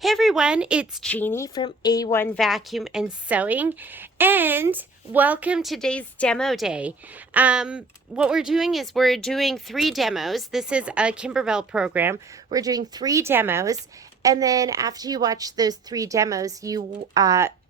Hey everyone, it's Jeannie from A1 Vacuum and Sewing, and welcome to today's demo day. What we're doing is we're doing 3 demos. This is a Kimberbell program. We're doing 3 demos, and then after you watch those 3 demos, you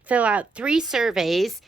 fill out 3 surveys.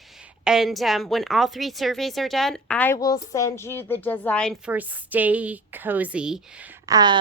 And when all 3 surveys are done, I will send you the design for Stay Cozy,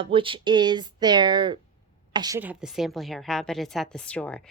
which is their... I should have the sample here, huh? But it's at the store.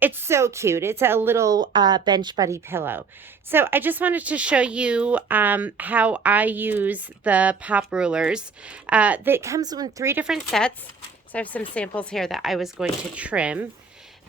It's so cute. It's a little bench buddy pillow. So I just wanted to show you how I use the pop rulers. That comes in 3 different sets. So I have some samples here that I was going to trim.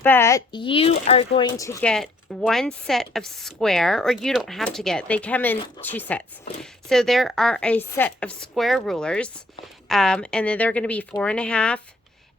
But you are going to get 1 set of square, or you don't have to get. They come in 2 sets. So there are a set of square rulers, and then they're going to be 4.5.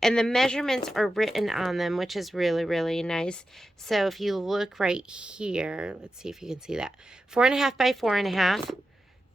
And the measurements are written on them, which is really, really nice. So if you look right here, let's see if you can see that. 4.5 by 4.5.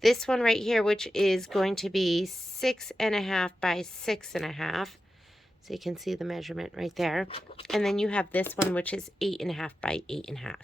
This one right here, which is going to be 6.5 by 6.5. So you can see the measurement right there. And then you have this one, which is 8.5 by 8.5.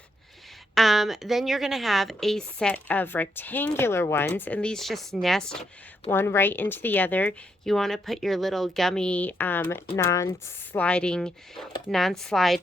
Then you're going to have a set of rectangular ones, and these just nest one right into the other. You want to put your little gummy non-slide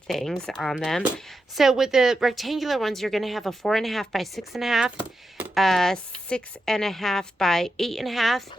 things on them. So with the rectangular ones, you're going to have a 4.5 by 6.5, 6.5 by 8.5,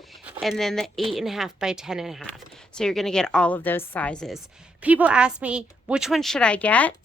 and then the 8.5 by 10.5. So you're going to get all of those sizes. People ask me, which one should I get?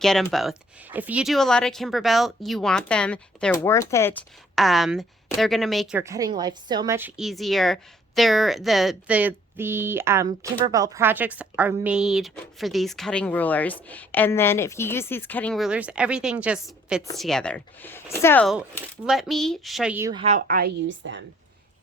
Get them both. If you do a lot of Kimberbell, you want them. They're worth it. They're going to make your cutting life so much easier. The Kimberbell projects are made for these cutting rulers. And then if you use these cutting rulers, everything just fits together. So let me show you how I use them.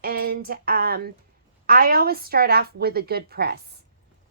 And I always start off with a good press.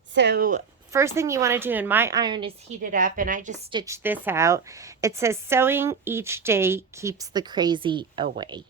So first thing you want to do, and my iron is heated up, and I just stitched this out. It says, sewing each day keeps the crazy away.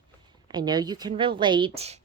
I know you can relate,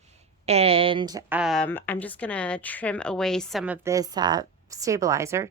and I'm just going to trim away some of this stabilizer.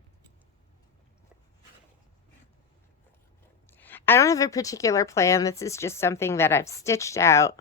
I don't have a particular plan. This is just something that I've stitched out,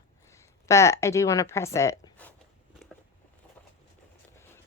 but I do want to press it.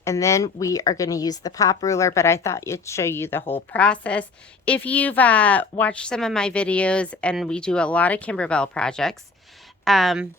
And then we are going to use the pop ruler, but I thought it'd show you the whole process. If you've watched some of my videos, and we do a lot of Kimberbell projects, I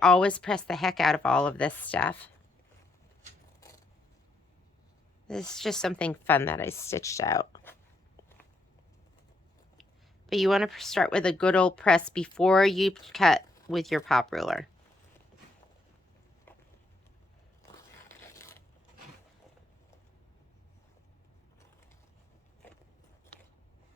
always press the heck out of all of this stuff. This is just something fun that I stitched out. But you want to start with a good old press before you cut with your pop ruler.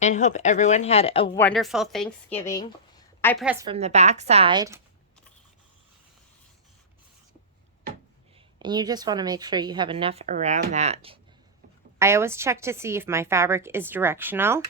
And hope everyone had a wonderful Thanksgiving. I press from the back side. And you just want to make sure you have enough around that. I always check to see if my fabric is directional.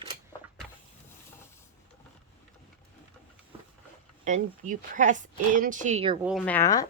And you press into your wool mat.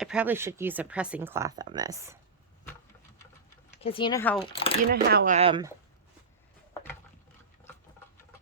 I probably should use a pressing cloth on this. Because you know how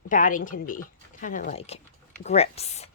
batting can be, kind of like grips.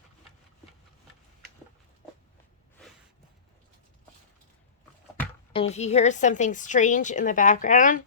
And if you hear something strange in the background,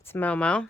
it's Momo.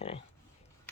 Gonna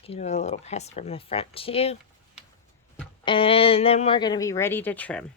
give it a little press from the front too. And then we're gonna be ready to trim.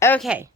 Okay,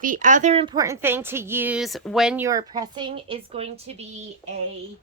the other important thing to use when you're pressing is going to be a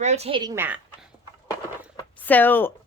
rotating mat. So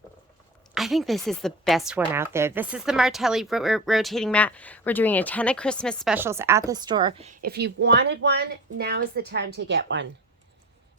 I think this is the best one out there. This is the Martelli rotating mat. We're doing a ton of Christmas specials at the store. If you've wanted one, now is the time to get one.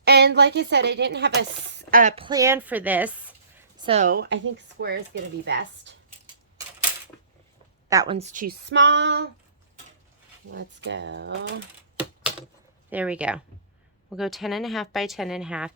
And like I said, I didn't have a plan for this, so I think square is going to be best. That one's too small. let's go. There we go. We'll go 10.5 by 10.5.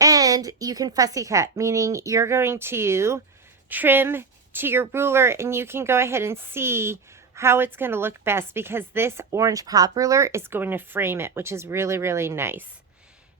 And you can fussy cut, meaning you're going to trim to your ruler, and you can go ahead and see how it's going to look best, because this orange pop ruler is going to frame it, which is really, really nice.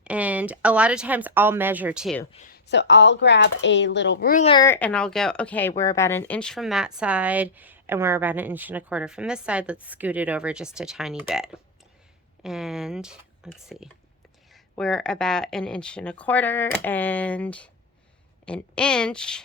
And a lot of times I'll measure too. So I'll grab a little ruler and I'll go, okay, we're about 1 inch from that side and we're about 1.25 inches from this side. Let's scoot it over just a tiny bit. And let's see. We're about 1.25 inches and 1 inch.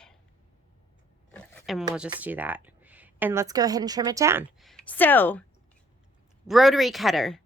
And we'll just do that. And let's go ahead and trim it down. So, rotary cutter.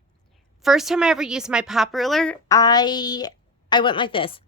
First time I ever used my pop ruler, I went like this.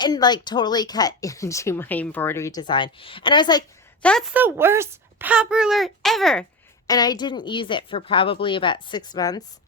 And like totally cut into my embroidery design. And I was like, that's the worst pop ruler ever. And I didn't use it for probably about 6 months.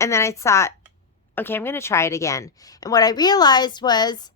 And then I thought, okay, I'm going to try it again. And what I realized was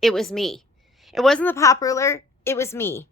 it was me. It wasn't the pop ruler. It was me.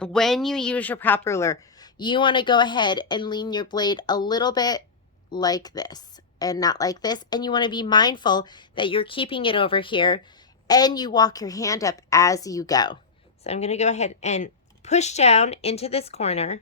When you use your pop ruler, you want to go ahead and lean your blade a little bit like this and not like this. And you want to be mindful that you're keeping it over here and you walk your hand up as you go. So I'm going to go ahead and push down into this corner.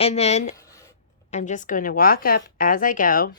And then I'm just going to walk up as I go.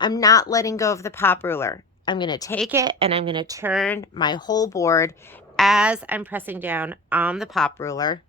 I'm not letting go of the pop ruler. I'm going to take it and I'm going to turn my whole board as I'm pressing down on the pop ruler.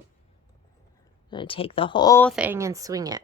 I'm going to take the whole thing and swing it.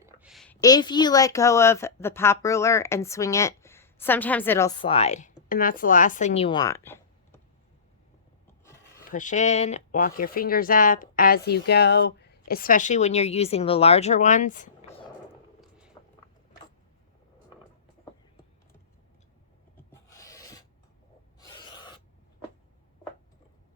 If you let go of the pop ruler and swing it, sometimes it'll slide, and that's the last thing you want. Push in, walk your fingers up as you go, especially when you're using the larger ones.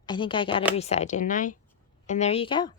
I think I got every side, didn't I? And there you go.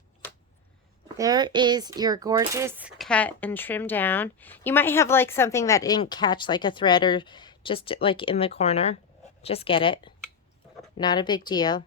There is your gorgeous cut and trim down. You might have like something that didn't catch, like a thread or just like in the corner. Just get it. Not a big deal.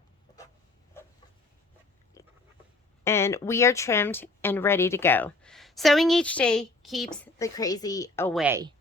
And we are trimmed and ready to go. Sewing each day keeps the crazy away.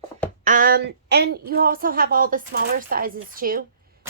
And you also have all the smaller sizes too.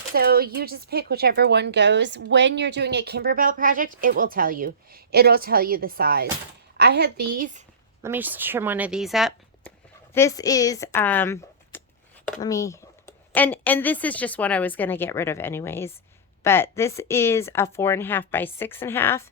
So you just pick whichever one goes. When you're doing a Kimberbell project, it will tell you. It'll tell you the size. I had these. Let me just trim one of these up. This is, and this is just what I was going to get rid of anyways. But this is a 4.5 by 6.5.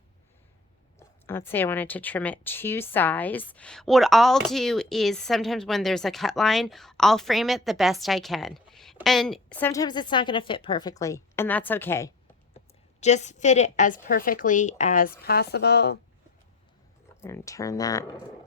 Let's say I wanted to trim it to size. What I'll do is sometimes when there's a cut line, I'll frame it the best I can. And sometimes it's not going to fit perfectly, and that's okay. Just fit it as perfectly as possible. And turn that.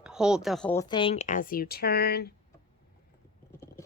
Hold the whole thing as you turn.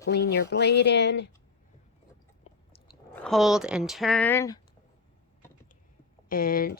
Lean your blade in. Hold and turn. And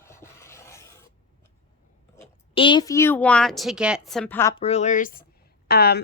if you want to get some pop rulers,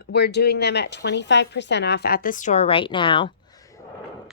we're doing them at 25% off at the store right now.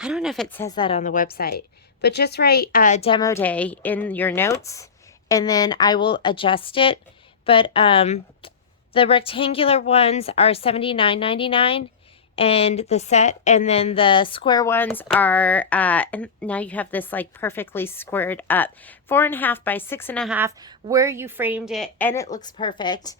I don't know if it says that on the website, but just write demo day in your notes and then I will adjust it. But the rectangular ones are $79.99 and the set, and then the square ones are, and now you have this like perfectly squared up 4.5 by 6.5 where you framed it, and it looks perfect.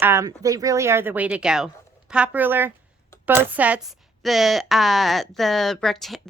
They really are the way to go. Pop ruler, both sets. The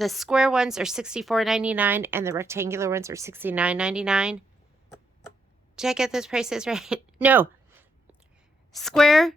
square ones are $64.99 and the rectangular ones are $69.99. Did I get those prices right? No. Square,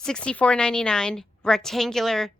$64.99. Rectangular,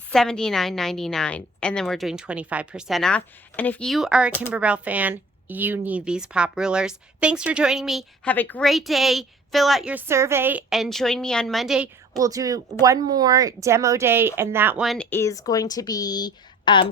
$79.99. And then we're doing 25% off. And if you are a Kimberbell fan, you need these pop rulers. Thanks for joining me. Have a great day. Fill out your survey and join me on Monday. We'll do one more demo day, and that one is going to be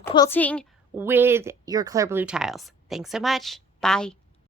quilting with your clear blue tiles. Thanks so much. Bye.